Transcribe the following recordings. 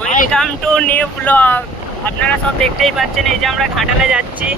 Welcome to new blog. আপনারা সব দেখতেই পাচ্ছেন, এই যে আমরা ঘাটালে যাচ্ছি।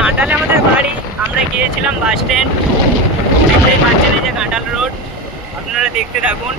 ঘাটালে আমাদের বাড়ি। আমরা গিয়েছিলাম বাস স্ট্যান্ড। দেখতেই পাচ্ছেন এই যে ঘাটাল রোড। আপনারা দেখতে থাকুন।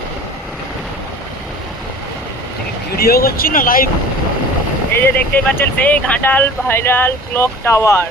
ভিডিও করছি না লাইভ। এই যে দেখতেই পাচ্ছেন সেই ঘাটাল ভাইরাল ক্লক টাওয়ার।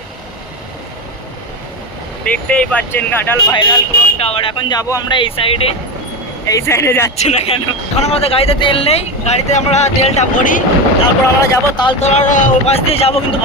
দেখতেই পাচ্ছেন ঘাটাল ভাইরাল ক্লক টাওয়ার। এখন যাব আমরা এই সাইডে যাচ্ছি না কেন? এখন আমাদের গাড়িতে তেল নেই, গাড়িতে আমরা তেলটা ভরি, তারপর আমরা যাবো তালতলার ওই পাশ দিয়ে যাবো, কিন্তু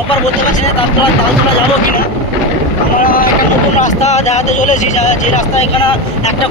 অপার বলতে পারছি না তালতলা যাবো কিনা। আমরা একটা নতুন রাস্তা দেখাতে চলেছি, যে রাস্তা এখানে একটা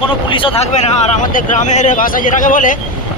কোনো পুলিশও থাকবে না, আর আমাদের গ্রামের ভাষা যেটাকে বলে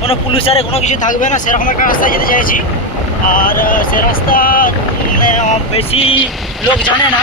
কোনো পুলিশ আরে কোনো কিছু থাকবে না, সেরকম একটা রাস্তায় যেতে চাইছি। আর সে রাস্তা বেশি লোক জানে না,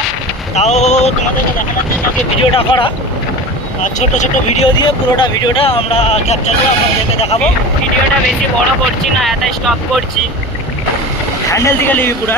তাও তোমাদেরকে দেখানোর জন্য ভিডিওটা করা। আর ছোট ছোট ভিডিও দিয়ে পুরোটা ভিডিওটা আমরা ক্যাপচার করে আপনাদেরকে দেখাবো। ভিডিওটা বেশি বড় করছি না, এটাই স্টপ করছি। হ্যান্ডেল দিকে নিবি পুরা।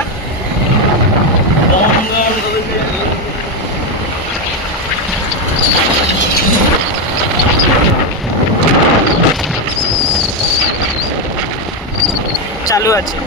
চালু আছে।